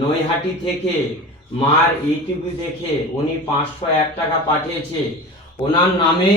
নৈহাটি থেকে মার ইউটিউবে দেখে উনি 501 টাকা পাঠিয়েছে ওনার নামে,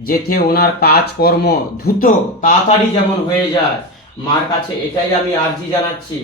যেতে ওনার কাজকর্ম দ্রুত তাড়াতাড়ি যেমন হয়ে যায়। মার কাছে এটাই আমি আর্জি জানাচ্ছি,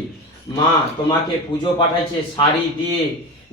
মা তোমাকে পুজো পাঠাইছে শাড়ি দিয়ে,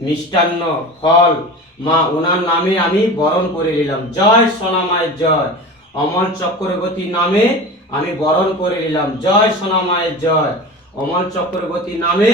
মিষ্টান্ন, ফল। মা ওনার নামে আমি বরণ করে নিলাম। জয় সোনা মায়ের জয়। অমল চক্রবর্তীর নামে আমি বরণ করে নিলাম। জয় সোনা মায়ের জয়। অমল চক্রবর্তীর নামে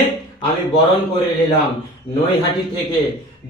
আমি বরণ করে নিলাম নৈহাটি থেকে।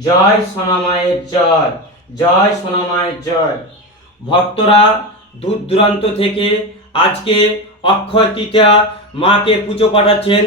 জয় সোনা মায়ের জয়। জয় সোনা মায়ের জয়। ভক্তরা দূর দূরান্ত থেকে আজকে অক্ষয় তৃতীয়া মাকে পুজো পাঠাচ্ছেন।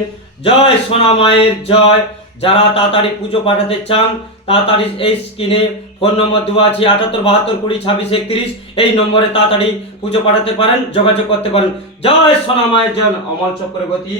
জয় সোনা মায়ের জয়। যারা তাড়াতাড়ি পুজো পাঠাতে চান তাড়াতাড়ি এই স্ক্রিনে ফোন নম্বর দেওয়া আছে 78 72 20 26 31, এই নম্বরে তাড়াতাড়ি পুজো পাঠাতে পারেন, যোগাযোগ করতে পারেন। জয় সোনা মায়ের জয়। অমল চক্রবর্তী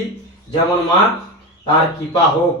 যেমন মা, তার কৃপা হোক।